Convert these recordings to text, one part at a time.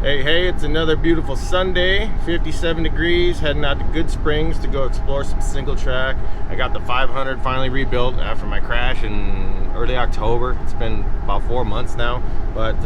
Hey, it's another beautiful Sunday, 57 degrees, heading out to Goodsprings to go explore some single track. I got the 500 finally rebuilt after my crash in early October. It's been about 4 months now, but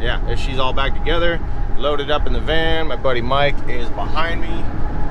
yeah, she's all back together, loaded up in the van. My buddy Mike is behind me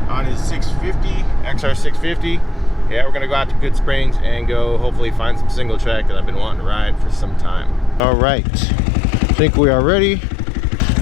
on his 650, XR650. Yeah, we're gonna go out to Goodsprings and go hopefully find some single track that I've been wanting to ride for some time. All right, I think we are ready.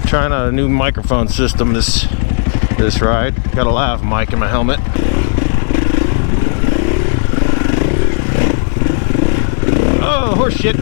Trying out a new microphone system this ride. Got a lav mic in my helmet. Oh, horse shit.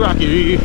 Rocky.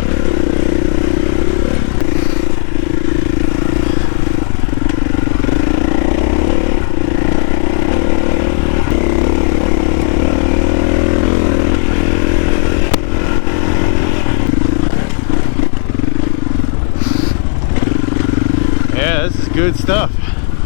Yeah, this is good stuff.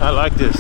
I like this.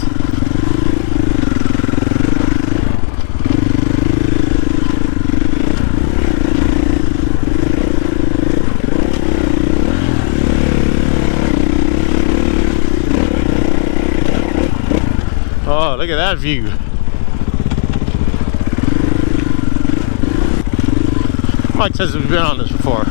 Oh, look at that view. Mike says we've been on this before.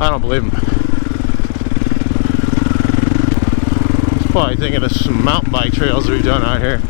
I don't believe him. He's probably thinking of some mountain bike trails we've done out here.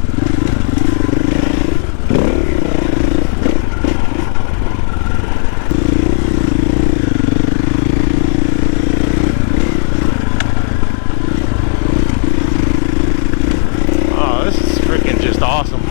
Awesome.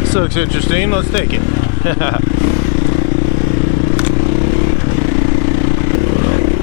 This looks interesting. Let's take it.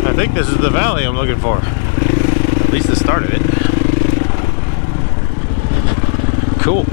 I think this is the valley I'm looking for. At least the start of it. Cool.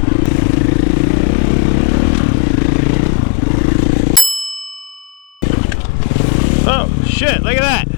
Oh shit, look at that.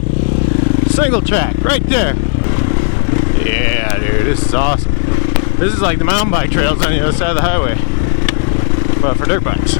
Single track right there. Yeah, dude, this is awesome. This is like the mountain bike trails on the other side of the highway, but for dirt bikes.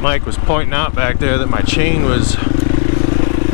Mike was pointing out back there that my chain was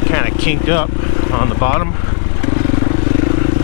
kind of kinked up on the bottom,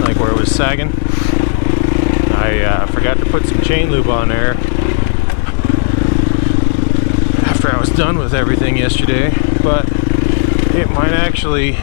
like where it was sagging. I forgot to put some chain lube on there after I was done with everything yesterday, but it might actually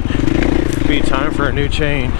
be time for a new chain.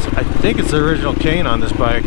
So I think it's the original chain on this bike.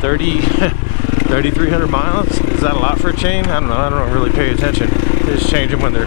3,300 miles. Is that a lot for a chain? I don't know. I don't really pay attention. They just change them when they're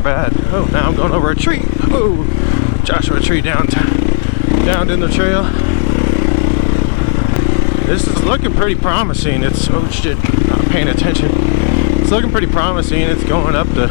bad. Oh, now I'm going over a tree. Oh, Joshua tree down in the trail. This is looking pretty promising. It's, oh shit, not paying attention. It's looking pretty promising. It's going up the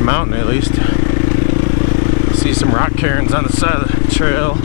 mountain at least. See some rock cairns on the side of the trail.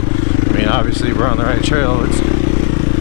I mean, obviously we're on the right trail.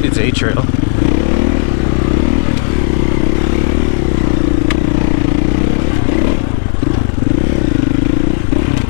It's a trail.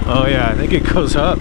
Oh yeah, I think it goes up.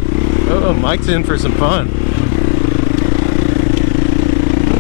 Oh, Mike's in for some fun.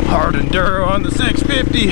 Hard enduro on the 650.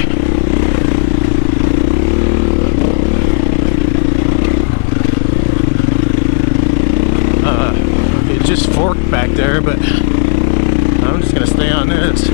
It just forked back there, but I'm just gonna stay on this.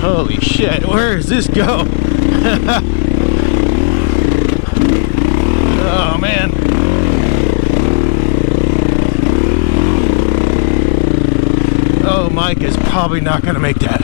Holy shit, where does this go? Oh man. Oh Mike is probably not gonna make that.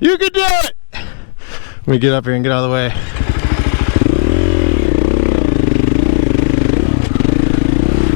You can do it! Let me get up here and get out of the way.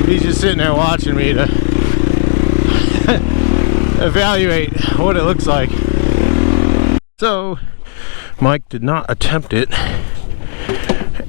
He's just sitting there watching me to evaluate what it looks like. So, Mike did not attempt it,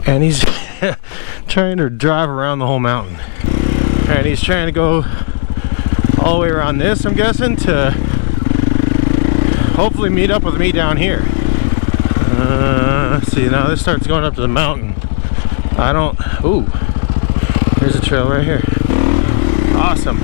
and he's trying to drive around the whole mountain. And he's trying to go all the way around this, I'm guessing, to hopefully meet up with me down here. Let's see, now this starts going up to the mountain. I don't, ooh, there's a trail right here. Awesome.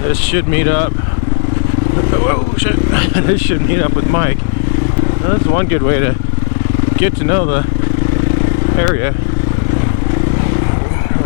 This should meet up. Whoa, shit. This should meet up with Mike. That's one good way to get to know the area.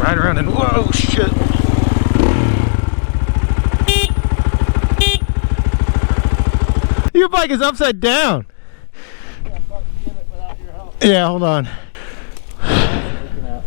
Ride around and whoa, shit. Your bike is upside down. Yeah, hold on.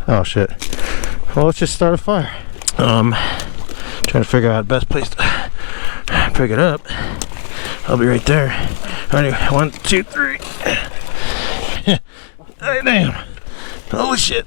Oh shit. Well, let's just start a fire. Trying to figure out the best place to pick it up. I'll be right there. Ready? 1, 2, 3. Hey, damn. Holy shit.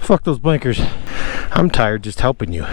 Fuck those blinkers. I'm tired just helping you.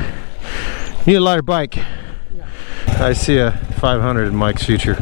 Need a lighter bike. I see a 500 in Mike's future.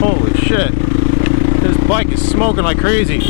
Holy shit. This bike is smoking like crazy.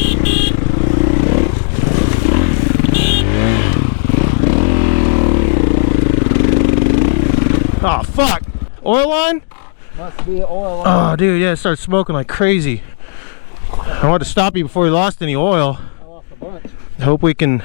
Oh fuck. Oil line? Must be an oil line. Oh dude, yeah, it started smoking like crazy. I wanted to stop you before you lost any oil. I lost a bunch. I hope we can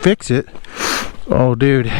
fix it. Oh dude.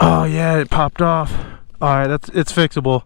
Oh yeah, it popped off. Alright, it's fixable.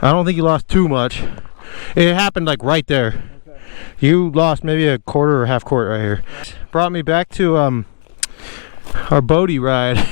I don't think you lost too much. It happened like right there. Okay. You lost maybe a quarter or half quart right here. Brought me back to our boaty ride.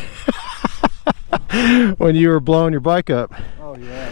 When you were blowing your bike up. Oh yeah,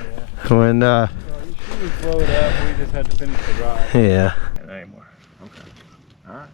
yeah. When So you should blow it up, we just had to finish the ride. Yeah. Not anymore. Okay. Alright.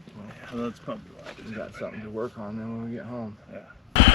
Well, that's probably why we got something to work on then when we get home. Yeah.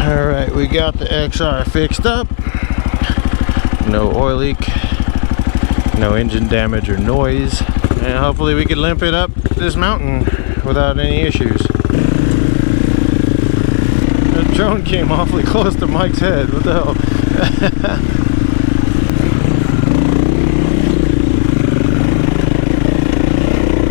Alright, we got the XR fixed up. No oil leak. No engine damage or noise. And hopefully we can limp it up this mountain without any issues. The drone came awfully close to Mike's head. What the hell?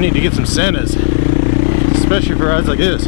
Need to get some Sennas, especially for rides like this.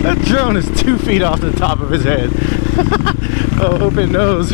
That drone is 2 feet off the top of his head. I hope it knows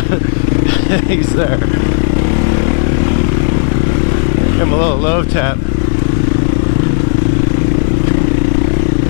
he's there. Give him a little love tap.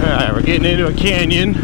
Alright, we're getting into a canyon.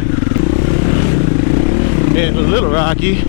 Getting a little rocky.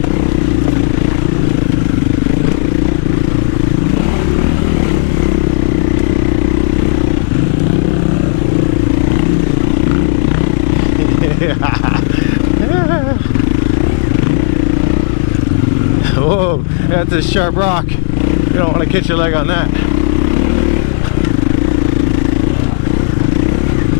Whoa, that's a sharp rock. You don't want to catch your leg on that.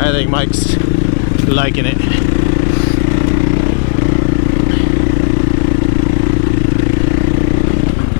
I think Mike's liking it.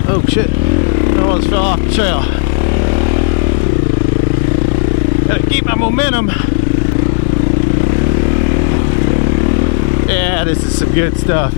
Oh shit, I almost fell off the trail. keep my momentum. Yeah, this is some good stuff.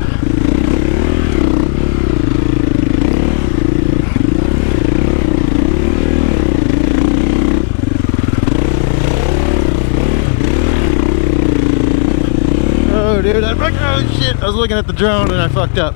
Oh, dude, oh shit, I was looking at the drone and I fucked up.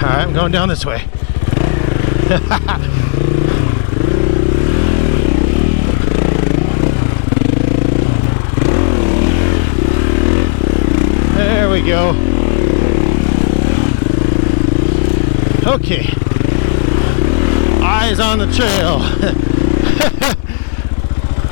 Alright, I'm going down this way. There we go. Okay. Eyes on the trail.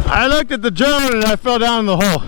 I looked at the drone and I fell down in the hole.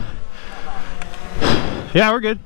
Yeah, we're good.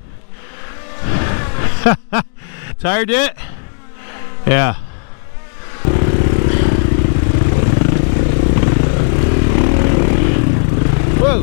Tired yet? Yeah. Whoa.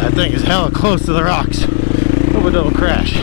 That thing is hella close to the rocks. Hope it don't crash.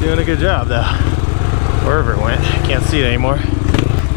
Doing a good job though. Wherever it went, I can't see it anymore.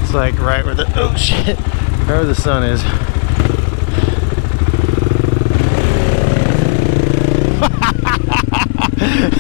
It's like right where the, oh shit, right where the sun is.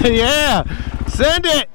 Yeah, send it.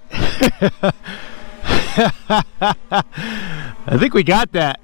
I think we got that.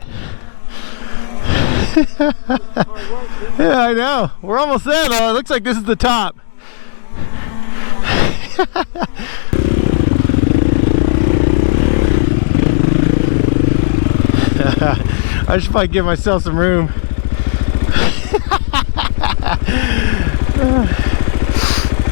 Yeah, I know. We're almost there though. It looks like this is the top. I should probably give myself some room.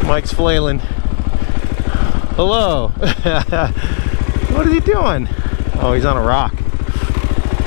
Mike's flailing. Hello. What is he doing? Oh, he's on a rock.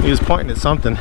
He was pointing at something.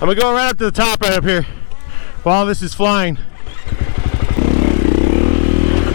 I'm gonna go right up to the top right up here while this is flying.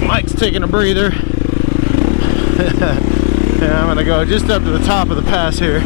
Mike's taking a breather. And I'm gonna go just up to the top of the pass here.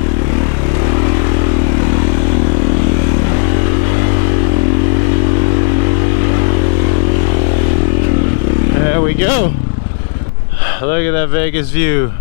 There we go. Look at that Vegas view.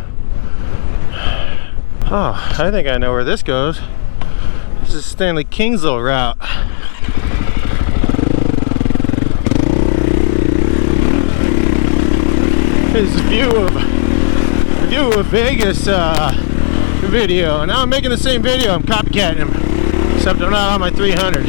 Oh, I think I know where this goes. This is Stanley Kingsville route. This view of Vegas video. Now I'm making the same video. I'm copycatting him, except I'm not on my 300.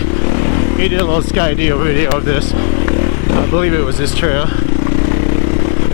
He did a little Skydio video of this. I believe it was this trail.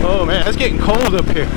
Oh man, it's getting cold up here.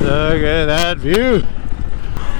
Look at that view.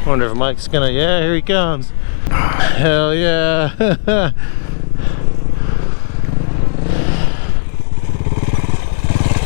Wonder if Mike's gonna, yeah, here he comes. Hell yeah.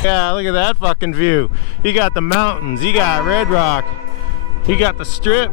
Yeah, look at that fucking view. You got the mountains, you got Red Rock, you got the strip,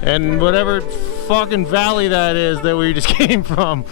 and whatever fucking valley that is that we just came from.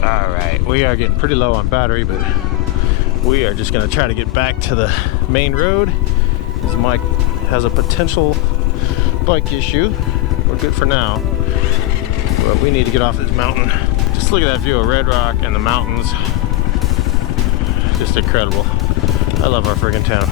Alright, we are getting pretty low on battery, but we are just going to try to get back to the main road. As Mike has a potential bike issue. We're good for now, but we need to get off this mountain. Just look at that view of Red Rock and the mountains. Just incredible. I love our friggin' town.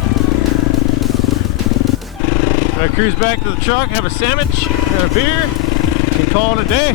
I cruise back to the truck, have a sandwich and a beer, and call it a day.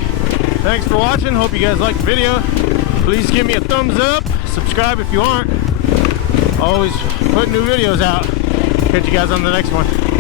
Thanks for watching. Hope you guys liked the video. Please give me a thumbs up. Subscribe if you aren't. Always putting new videos out. Catch you guys on the next one.